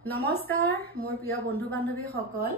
নমস্কাৰ মোৰ প্ৰিয় বন্ধু বান্ধৱী সকল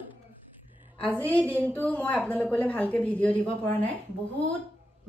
আজি দিনটো মই আপোনালোকলৈ ভালকে ভিডিঅ' দিব পৰা নাই বহুত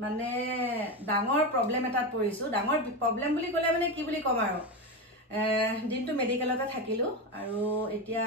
মানে ডাঙৰ প্ৰবলেম এটাত পৰিছো ডাঙৰ প্ৰবলেম বুলি ক'লে মানে কি বুলি কম আৰু দিনটো মেডিকেলতে থাকিলো আৰু এতিয়া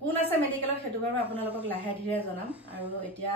কোন আছে মেডিকেলত হেতু বাৰু আপোনালোকক লাহে ধীৰে জনাম আৰু এতিয়া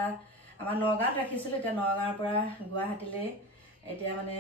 আমাৰ নগাঁৱত ৰাখিছিলো এতিয়া নগাঁৱৰ পৰা গুৱাহাটীলৈ এতিয়া মানে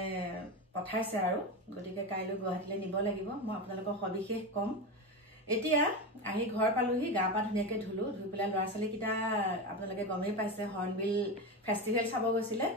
পঠাইছে আৰু গতিকে কাইলৈ গুৱাহাটীলৈ নিব লাগিব মই আপোনালোকক সবিশেষ কম এতিয়া আহি ঘৰ পালোহি গা পা ধুনিয়াকে ধুলো ধুই পেলাই লৰাছালি কিটা আপোনালোকে গমেই পাইছে হৰ্নবিল ফেষ্টিভেল চাব গৈছিলে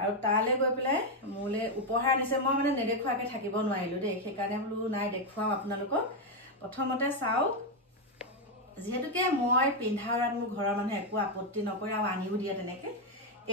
আৰু তালে গৈ পেলাই মোলে উপহাৰ নিছে মই মানে নেদেখুৱাকে থাকিব নোৱাৰিলো দেই সেইকাৰণে বোলো নাই দেখুৱাও আপোনালোকক প্ৰথমতে চাও যেহেতুকে মই পিন্ধাৰাত মোৰ ঘৰৰ মানুহে একো আপত্তি নকৰে আৰু আনিও দিয়ে তেনেকে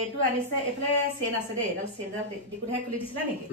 এটো আনিছে এফালে চেন আছে দেই এডাল চেনডাল দিকুধাই খুলি দিছিলা নেকি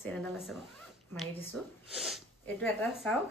চেন এডাল আছে মাৰি দিছো এটো এটা চাও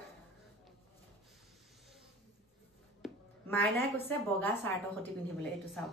মাইনাই কৈছে বগা শাৰ্টৰ সতি পিন্ধিবলৈ এটো চাও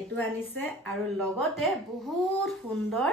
এটো আনিছে আৰু লগতে বহুত সুন্দৰ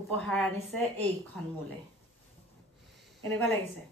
উপহাৰ আনিছে এইখন মোলে এনেকুৱা লাগিছে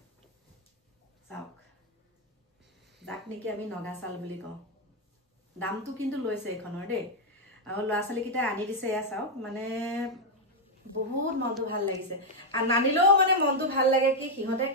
চাও যাক নেকি আমি নগাচাল বুলি কওঁ দামটো কিন্তু লৈছে এইখনৰ দেই আৰু লৰাছালি কিটা আনি দিছে ইয়া চাও মানে বহুত মনটো ভাল লাগিছে আৰু নানিলেও মানে মনটো ভাল লাগে কি সিহঁতে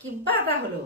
কিবা এটা হলো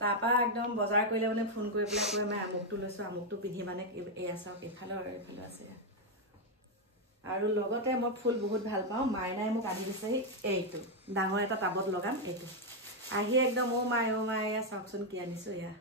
তাপা একদম বজাৰ কৰিলে মানে ফোন কৰি পেলাই কয় মই আমুকটো লৈছো আমুকটো পিন্ধি মানে এই আছাও এফালে আছে আৰু লগতে মই ফুল বহুত ভাল পাওঁ মাইনাই মোক আনি দিছে এইটো ডাঙৰ এটা টাবত লগাম এইটো আহি একদম ও মাই চাওকচোন কি আনিছো ইয়া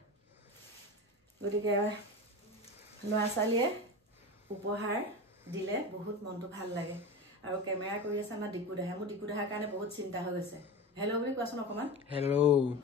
গতিকে লৰাছালিয়ে উপহাৰ দিলে বহুত মনটো ভাল লাগে আৰু কেমেৰা কৰি আছে আমাৰ দিকুদাহে মোৰ দিকুদাহাৰ কাৰণে বহুত চিন্তা হৈ গৈছে হেল্ল বুলি কোৱাচোন অকমান হেল্ল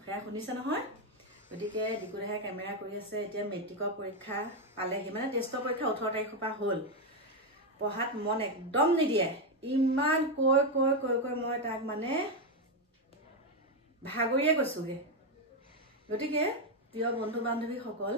হেয়া শুনিছে নহয় গতিকে দিকুদাহে কেমেৰা কৰি আছে এতিয়া মেট্ৰিকৰ পৰীক্ষা পালেহি মানে টেষ্টৰ পৰীক্ষা 18 তাৰিখৰ পৰা হ'ল পঢ়াত মন একদম নিদিয়ে ইমান কৈ মই তাক মানে ভাগৰিয়ে গৈছোগে গতিকে প্ৰিয় বন্ধু বান্ধৱী সকল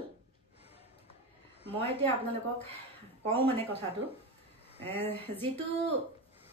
মই এতিয়া আপোনালোকক কওঁ মানে কথাটো যেটো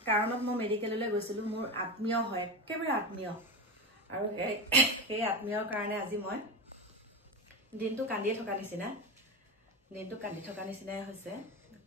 কাৰণত মই মেডিকেললৈ গৈছিলো মোৰ আত্মীয় হয় একেবাৰে আত্মীয় আৰু সেই আত্মীয়ৰ কাৰণে আজি মই দিনটো কান্দিয়ে থকা নিচিনাই হৈছে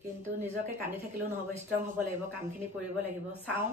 কিন্তু নিজকে কান্দি থাকিলেও নহব ষ্ট্ৰং হ'ব লাগিব কামখিনি কৰিব লাগিব চাও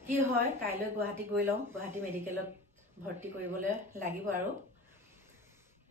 কি হয় কাইলৈ গুৱাহাটী গৈ লওঁ গুৱাহাটী মেডিকেলত ভৰ্তি কৰিবলৈ লাগিব আৰু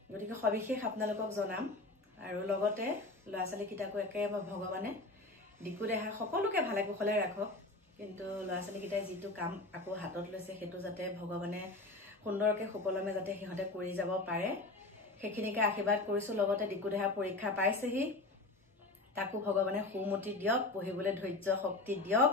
গতিকে সবিশেষ আপোনালোকক জনাম আৰু লগতে লৰাছালি কিটাকো একেবাৰে ভগৱানে দিকুদেহা সকলোকে ভালে কুশলে ৰাখক কিন্তু লৰাছালি কিটাই যেটো কাম আকৌ হাতত লৈছে হেতু যাতে ভগৱানে সুন্দৰকে সুকলমে যাতে সিহঁতে কৰি যাব পাৰে সেইখিনিকে আশীৰ্বাদ কৰিছো লগতে দিকুদেহা পৰীক্ষা পাইছেহি তাকো ভগৱানে সুমতি দিয়ক পঢ়িবলৈ ধৈৰ্য শক্তি দিয়ক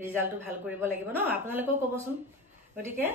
ৰিজাল্টটো ভাল কৰিব লাগিব ন আপোনালোকেও ক'বচোন গতিকে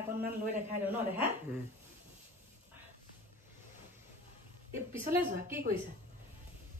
অকনমান লৈ দেখাই দিও ন দেহা পিছলে যোৱা কি কৰিছা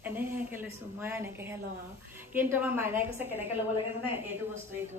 এনেকে লৈছো মই এনেকেহে লওঁ আৰু কিন্তু আমাৰ মাইনাই কৈছে কেনেকে ল'ব লাগে জানে এইটো বস্তু এইটো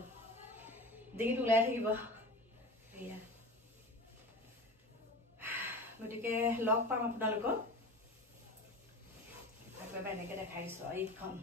ডিঙিত ওলাই থাকিব এয়া গতিকে লগ পাম আপোনালোকক একেবাৰে এনেকে দেখাই দিছো এইখন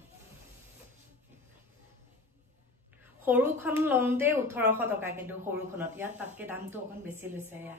সৰুখন লওঁতে 1800 টকা কিন্তু সৰুখনত ইয়াত তাতকে দামটো অকণ বেছি লৈছে এয়া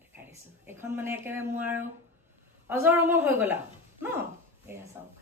দেখাই দিছো এখন মানে একেবাৰে মোৰ আৰু অজৰ অমৰ হৈ গলা ন এয়া চাওক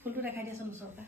ফুলটো দেখাই দিয়াচোন ওচৰপা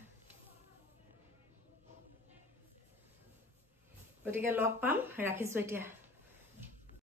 গতিকে লগ পাম ৰাখিছো এতিয়া